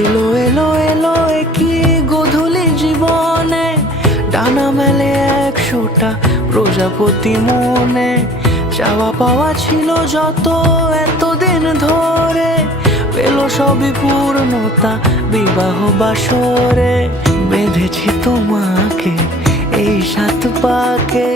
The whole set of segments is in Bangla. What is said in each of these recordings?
এলো এলো এলো কি গোধূলি জীবনে, ডানা মেলে 100টা প্রজাপতি মনে। চাওয়া পাওয়া ছিল যত এতদিন ধরে, পেলো সবই পূর্ণতা বিবাহ বাসরে। বেঁধেছি তোমাকে এই 7 পাকে,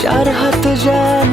4 হাত যেন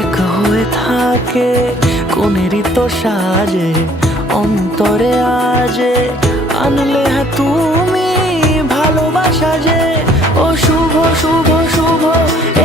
এক হয়ে থাকে। কোনেরই তো সাজে অন্তরে আজে, আনলে হ্যাঁ তুমি ভালোবাসা যে। ও শুভ শুভ শুভ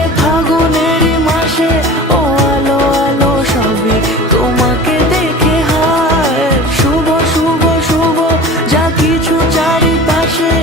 এ ফাগুনেরই মাসে, ও আলো আলো সবই তোমাকে দেখে হায়। শুভ শুভ শুভ যা কিছু চারিপাশে,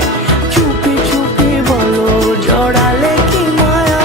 চুপি চুপি বলো জড়ালে কি মায়া।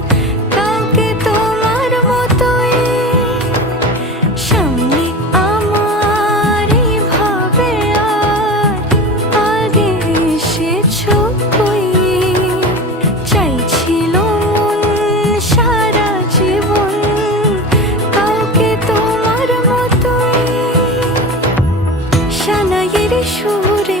সুরে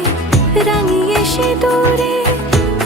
রাঙিয়ে সে দূরে,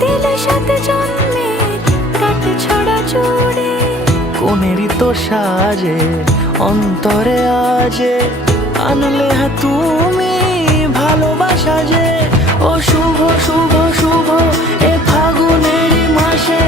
দিলে 7 জন্মের কাট ছড়া জুড়ে। কোনেরই তো সাজে অন্তরে আজে, আনলে হ্যাঁ তুমি ভালোবাসা যে। ও শুভ শুভ শুভ এ ফাগুনেরই মাসে,